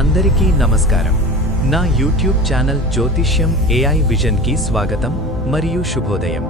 అందరికీ నమస్కారం. నా యూట్యూబ్ ఛానల్ జ్యోతిష్యం AI విజన్కి స్వాగతం మరియు శుభోదయం.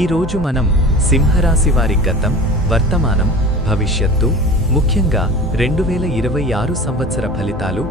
ఈరోజు మనం సింహరాశి వారి గతం, వర్తమానం, భవిష్యత్తు, ముఖ్యంగా 2026 సంవత్సర ఫలితాలు,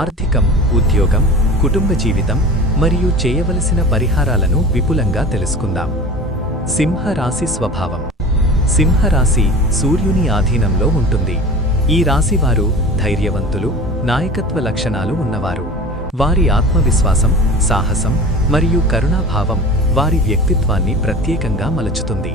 ఆర్థికం, ఉద్యోగం, కుటుంబ జీవితం మరియు చేయవలసిన పరిహారాలను విపులంగా తెలుసుకుందాం. సింహరాశి స్వభావం. సింహరాశి సూర్యుని ఆధీనంలో ఉంటుంది. ఈ రాశివారు ధైర్యవంతులు, నాయకత్వ లక్షణాలు ఉన్నవారు. వారి ఆత్మవిశ్వాసం, సాహసం మరియు కరుణాభావం వారి వ్యక్తిత్వాన్ని ప్రత్యేకంగా మలుచుతుంది.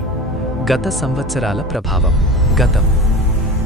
గత సంవత్సరాల ప్రభావం.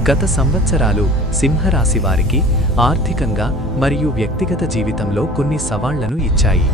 గత సంవత్సరాలు సింహరాశి వారికి ఆర్థికంగా మరియు వ్యక్తిగత జీవితంలో కొన్ని సవాళ్లను ఇచ్చాయి.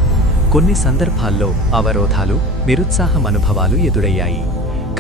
కొన్ని సందర్భాల్లో అవరోధాలు, నిరుత్సాహం అనుభవాలు ఎదురయ్యాయి.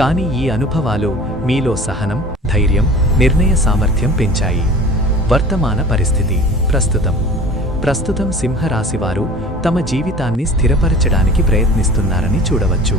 కానీ ఈ అనుభవాలు మీలో సహనం, ధైర్యం, నిర్ణయ సామర్థ్యం పెంచాయి. వర్తమాన పరిస్థితి. ప్రస్తుతం సింహరాశివారు తమ జీవితాన్ని స్థిరపరచడానికి ప్రయత్నిస్తున్నారని చూడవచ్చు.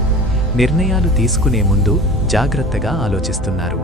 నిర్ణయాలు తీసుకునే ముందు జాగ్రత్తగా ఆలోచిస్తున్నారు.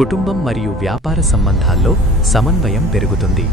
కుటుంబం మరియు వ్యాపార సంబంధాల్లో సమన్వయం పెరుగుతుంది.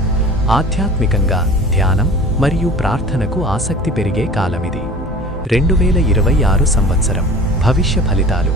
ఆధ్యాత్మికంగా ధ్యానం మరియు ప్రార్థనకు ఆసక్తి పెరిగే కాలమిది. 2026 సంవత్సరం భవిష్య ఫలితాలు.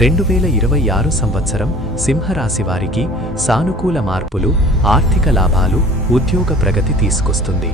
2026 సంవత్సరం సింహరాశి వారికి సానుకూల మార్పులు, ఆర్థిక లాభాలు, ఉద్యోగ ప్రగతి తీసుకొస్తుంది.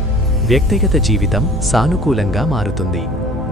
వ్యక్తిగత జీవితం సానుకూలంగా మారుతుంది.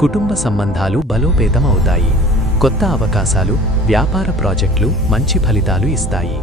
కుటుంబ సంబంధాలు బలోపేతం అవుతాయి. కొత్త అవకాశాలు, వ్యాపార ప్రాజెక్టులు మంచి ఫలితాలు ఇస్తాయి.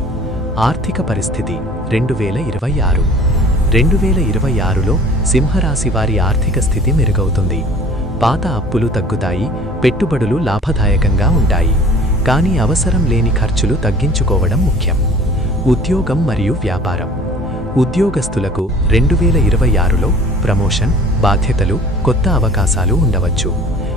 ఆర్థిక పరిస్థితి. 2026లో సింహరాశి వారి ఆర్థిక స్థితి మెరుగవుతుంది. పాత అప్పులు తగ్గుతాయి, పెట్టుబడులు లాభదాయకంగా ఉంటాయి. కానీ అవసరం లేని ఖర్చులు తగ్గించుకోవడం ముఖ్యం. ఉద్యోగం మరియు వ్యాపారం. ఉద్యోగస్తులకు 2026లో ప్రమోషన్, బాధ్యతలు, కొత్త అవకాశాలు ఉండవచ్చు.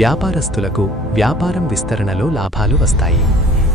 వ్యాపారస్తులకు వ్యాపారం విస్తరణలో లాభాలు వస్తాయి.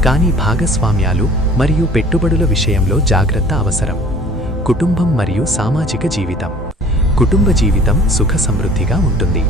కానీ భాగస్వామ్యాలు మరియు పెట్టుబడుల విషయంలో జాగ్రత్త అవసరం. కుటుంబం మరియు సామాజిక జీవితం. కుటుంబ జీవితం సుఖ సమృద్ధిగా ఉంటుంది.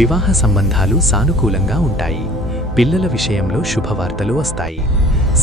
వివాహ సంబంధాలు సానుకూలంగా ఉంటాయి. పిల్లల విషయంలో శుభవార్తలు వస్తాయి.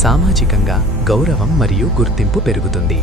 సామాజికంగా గౌరవం మరియు గుర్తింపు పెరుగుతుంది.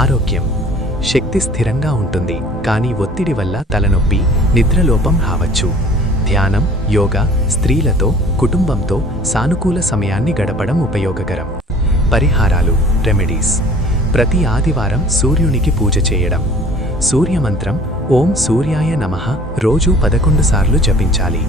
ఆరోగ్యం. శక్తి స్థిరంగా ఉంటుంది, కానీ ఒత్తిడి వల్ల తలనొప్పి, నిద్రలోపం రావచ్చు. ధ్యానం, యోగా, స్త్రీలతో, కుటుంబంతో సానుకూల సమయాన్ని గడపడం ఉపయోగకరం. పరిహారాలు, రెమెడీస్. ప్రతి ఆదివారం సూర్యునికి పూజ చేయడం. సూర్యమంత్రం ఓం సూర్యాయ నమః రోజూ 11 సార్లు జపించాలి.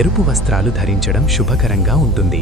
ఎరుపు వస్త్రాలు ధరించడం శుభకరంగా ఉంటుంది.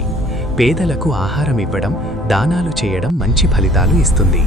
పేదలకు ఆహారం ఇవ్వడం, దానాలు చేయడం మంచి ఫలితాలు ఇస్తుంది.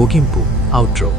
ముగింపు, అవుట్రో.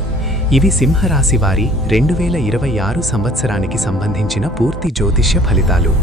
ఇవి సింహరాశి వారి 2026 సంవత్సరానికి సంబంధించిన పూర్తి జ్యోతిష్య ఫలితాలు.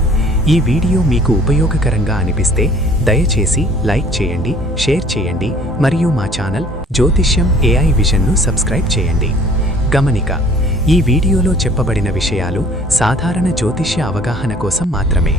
ఈ వీడియో మీకు ఉపయోగకరంగా అనిపిస్తే దయచేసి లైక్ చేయండి, షేర్ చేయండి మరియు మా ఛానల్ జ్యోతిష్యం AI విజన్ను సబ్స్క్రైబ్ చేయండి. గమనిక: ఈ వీడియోలో చెప్పబడిన విషయాలు సాధారణ జ్యోతిష్య అవగాహన కోసం మాత్రమే.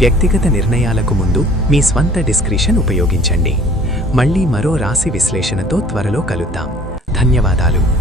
వ్యక్తిగత నిర్ణయాలకు ముందు మీ స్వంత డిస్క్రిషన్ ఉపయోగించండి. మళ్ళీ మరో రాశి విశ్లేషణతో త్వరలో కలుద్దాం. ధన్యవాదాలు.